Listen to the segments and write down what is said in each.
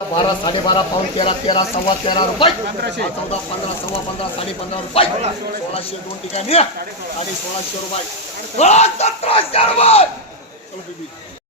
12, 12.5, पाऊण 13, 13, सव्वा 13 रुपये, 14, 15, सव्वा 15, 15.5 रुपये, 1600 दोन ठिकाणी आणि 1600 रुपये, 1700 रुपये.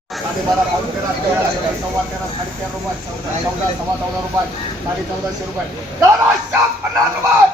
12.5, पाऊण 13, 13, सव्वा 13, 13.5 रुपये, 14, सव्वा 14 रुपये, 1450 रुपये, 1450 रुपये.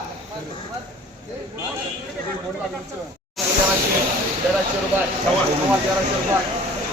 1300 रुपये, सव्वा 1300 रुपये,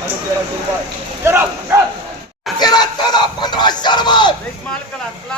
1300 रुपये, 13, 1500 रुपये,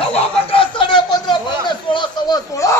सव्वा 15, 15.5, पावणे 16, सव्वा 16,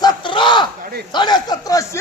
17, 1750,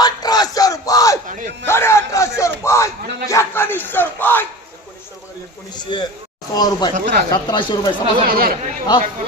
1800 रुपये, 1800 रुपये, 1900 रुपये, 16 रुपये, 1700 रुपये,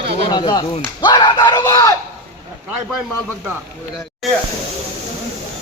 2000 रुपये. काय पाहिजे माल बघता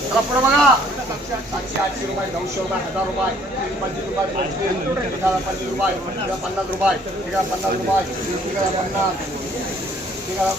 चला पुढे बघा. 700, 800 रुपये, 900 रुपये, 1000 रुपये, 25 रुपये, 25 रुपये, 50 रुपये, 50 रुपये, 50 रुपये, 50,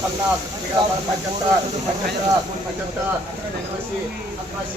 75, 75, 75, 1100, 1100,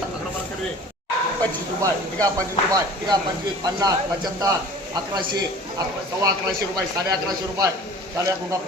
25 रुपये, 25 रुपये, 25, 50, 75, 1100, सव्वा 1100 रुपये, 1150 रुपये, 1150,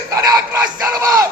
1150 रुपये.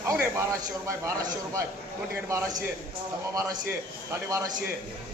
अवने 1200 रुपये, 1200 रुपये, दोन ठिकाणी 1200, सव्वा 1200, 1250,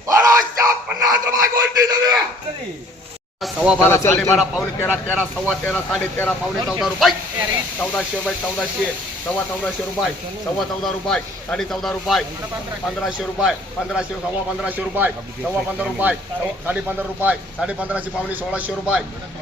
1250 रुपये गोल्टी नवी. सव्वा 12, 12.5, पावणे 13, 13, सव्वा 13, 13.5, पावणे 14 रुपये, 1400 रुपये, 1400, सव्वा 1400 रुपये, सव्वा 14 रुपये, 14.5 रुपये, 1500 रुपये, 1500, सव्वा 1500 रुपये, सव्वा 15 रुपये, 15.5 रुपये, 15.5, पावणे 1600 रुपये,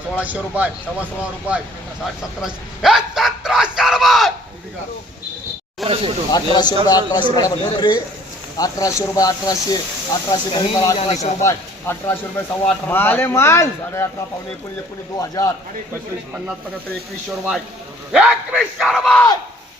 1600 रुपये, सव्वा 16 रुपये, 1700, 1700 रुपये. 1800 रुपये, 1800 रुपये, 1800 रुपये, 1800 रुपये, 1800 रुपये, 1800 रुपये, सव्वा 18 माल 18.5, पावणे 19, 2000, 25, 50, 75, 2100 रुपये, 2100 रुपये.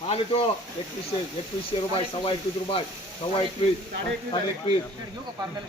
आणि तो 2100 रुपये, सव्वा 21 रुपये, सव्वा 21, 21,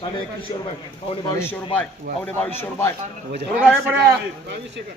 2100 रुपये, पावणे 2200 रुपये, पावणे 2200 रुपये,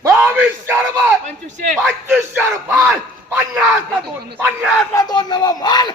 2200 रुपये, 2500 रुपये, 50 ला दोन नवा माल.